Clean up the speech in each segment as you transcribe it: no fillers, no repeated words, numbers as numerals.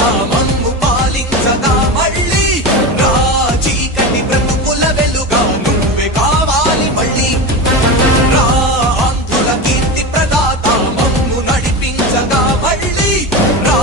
భవిత మమ్ము పాలించగా మళ్ళీ రా చీకటి బ్రతుకుల వెలుగా నువ్వే కావాలి మళ్ళీ రా ఆంధ్రుల కీర్తి ప్రదాత మమ్ము నడిపించగా మళ్ళీ రా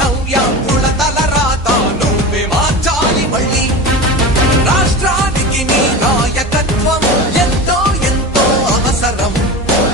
నవ్యాంధ్రుల తలరాత నువ్వే మార్చాలి మళ్ళీ రాష్ట్రానికి నీ నాయకత్వం ఎంతో ఎంతో అవసరం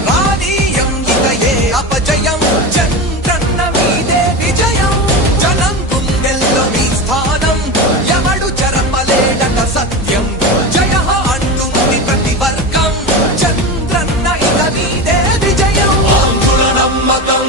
రానీయం ఇక ఏ అపజయం చంద్రన్న మీదే విజయం జనం గుండెల్లో మీ స్థానం ఎవడు చెరపలేడట సత్యం జయ అంటుంది ప్రతి వర్గం చంద్రన్న ఇక మీదే విజయం ఆంధ్రుల నమ్మకం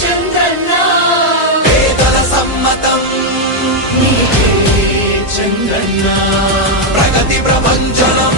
చంద్రన్న పేదల సమ్మతం చంద్రన్న ప్రగతి ప్రభంజనం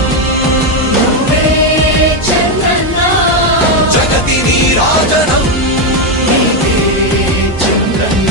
చంద్రన్న జగతి నీరాజనం చంద్రన్న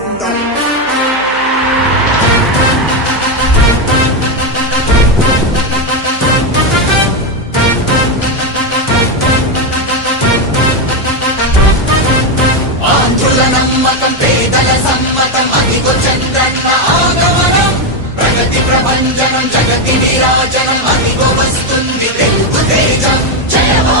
ఆంధ్రుల నమ్మకం పేదల సమ్మతం అదిగో చంద్రన్న ఆగమనం ప్రగతి ప్రభంజనం జగతి నీరాజనం అదిగో వస్తుంది తెలుగు తేజం జయ హో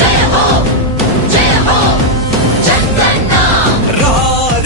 జయ హో జయ హో చంద్రన్న రా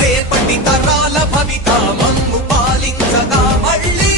రేపటి తరాల భవిత మమ్ము పాలించగా మళ్ళీ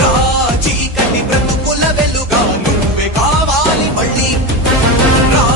రా చీకటి బ్రతుకుల వెలుగా నువ్వే కావాలి మళ్ళీ రా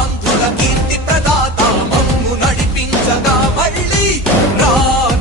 ఆంధ్రుల కీర్తి ప్రదాత మమ్ము నడిపించగా మళ్ళీ రా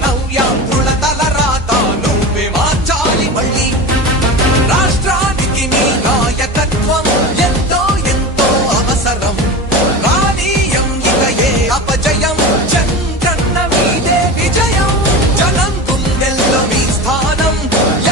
నవ్యాంధ్రుల తలరాత నువ్వే మార్చాలి మళ్ళీ రాష్ట్రానికి నీ నాయకత్వం ఎంతో ఎంతో అవసరం రానీయం ఇక ఏ అపజయం చంద్రన్న మీదే విజయం జనం గుండెల్లో మీ స్థానం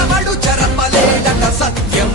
ఎవడు చెరపలేడట సత్యం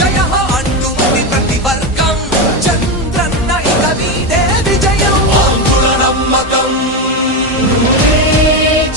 జయ అంటుంది ప్రతి వర్గం చంద్రన్న ఇక మీదే విజయం ఆంధ్రుల నమ్మకం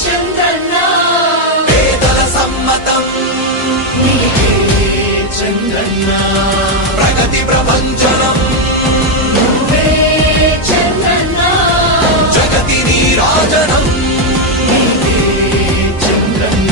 చంద్రన్న పేదల సమ్మతం చంద్రన్న ప్రగతి ప్రభంజనం చంద్రన్న జగతి నీరాజనం చంద్రన్న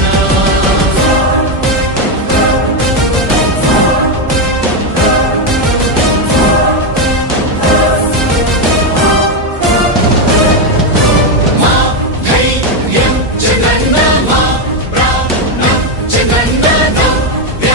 మా ధైర్యం చంద్రన్న మా ప్రాణం చంద్రన్న నవ్య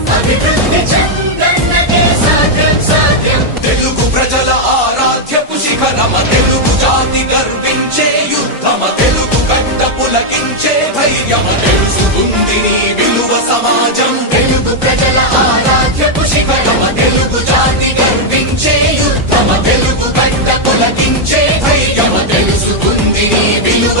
అభివృద్ధి చంద్రన్నకే సాధ్యం సాధ్యం తెలుగు ప్రజల ఆరాధ్యపు శిఖరమ తెలుగు జాతి గర్వించే యుద్ధమ తెలుగు గడ్డ పులకించే ధైర్యమ తెలుసుకుంది నీ విలువ సమాజం తెలుగు ప్రజల ఆరాధ్యపు శిఖరమ తెలుగు జాతి గర్వించే యుద్ధమ తెలుగు గడ్డ పులకించే ధైర్యమ తెలుసుకుంది నీ విలువ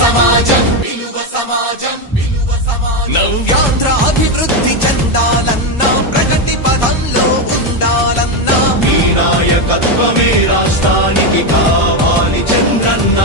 సమాజం విలువ సమాజం విలువ సమాజం నవ్యాంధ్ర అభివృద్ధి చెందాలన్నా ప్రగతి పదంలో ఉండాలన్నా నీ నాయకత్వమే రాష్ట్రానికి కావాలి చంద్రన్న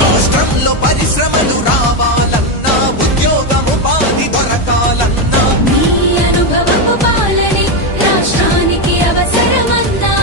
రాష్ట్రంలో పరిశ్రమలు రావాలన్నా ఉద్యోగం ఉపాధి దొరకాలన్నా నీ అనుభవపు పాలనే రాష్ట్రానికి అవసరమన్నా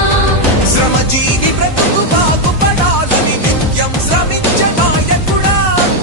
శ్రమజీవి బ్రతుకు బాగుపడాలని నిత్యం శ్రమించే నాయకుడా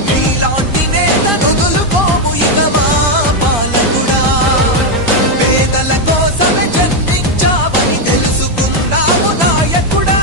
నీలాంటి నేత నుదులుకోము ఇక మా పాలకుడా పేదల కోసమే జన్మించావని తెలుసుకున్నావు నాయకుడా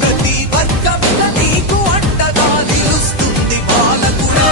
ప్రతి వర్గమిక నీకు అండగా నిలుస్తుంది పాలకుడా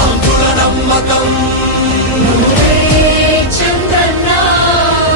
ఆంధ్రుల నమ్మకం చంద్రన్న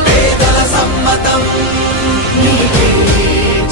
పేదల సమ్మతం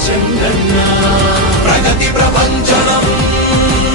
చంద్రన్న ప్రగతి ప్రభంజనం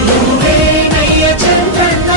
నువ్వేనయ్య చంద్రన్న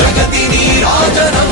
జగతి నీరాజనం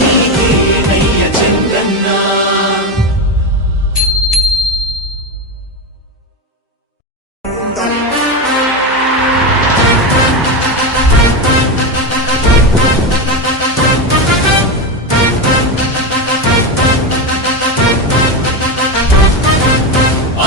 నీకేనయ్య చంద్రన్న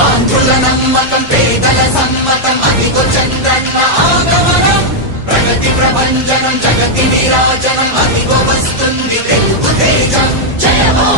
ఆంధ్రుల నమ్మకం పేదల సమ్మతం అదిగో చంద్రన్న ఆగమనం ప్రగతి ప్రభంజనం జగతి నీరాజనం అదిగో వస్తుంది తెలుగు తేజం జయ హో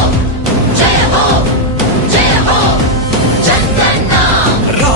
జయ హో జయ హో చంద్రన్న రా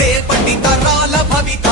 రేపటి తరాల భవిత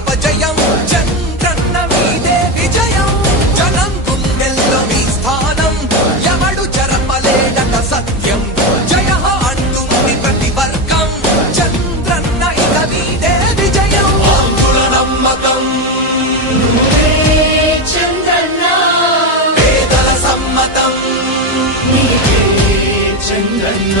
చంద్రన్న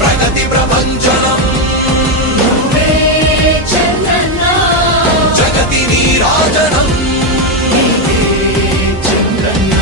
ప్రగతి ప్రభంజనం నువ్వే చంద్రన్న జగతి నీరాజనం చంద్రన్న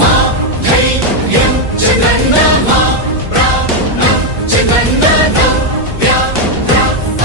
మా ధైర్యం చంద్రన్న మా ప్రాణం చంద్రన్న నవ్య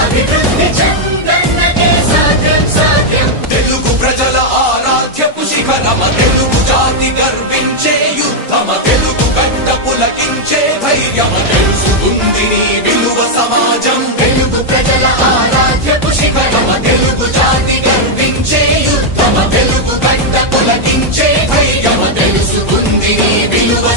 అభివృద్ధి చంద్రన్నకే సాధ్యం సాధ్యం తెలుగు ప్రజల ఆరాధ్యపు శిఖరమ తెలుగు జాతి గర్వించే యుద్ధమ తెలుగు గడ్డ పులకించే ధైర్యమ తెలుసుకుంది నీ విలువ సమాజం తెలుగు ప్రజల ఆరాధ్యపు శిఖరమ తెలుగు జాతి గర్వించే యుద్ధమ తెలుగు గడ్డ పులకించే ధైర్యమ తెలుసుకుంది నీ విలువ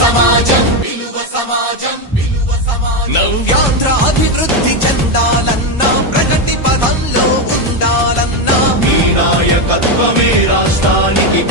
సమాజం విలువ సమాజం విలువ సమాజం నవ్యాంధ్ర అభివృద్ధి చెందాలన్నా ప్రగతి పదంలో ఉండాలన్నా మీ నాయకత్వమే రాష్ట్రానికి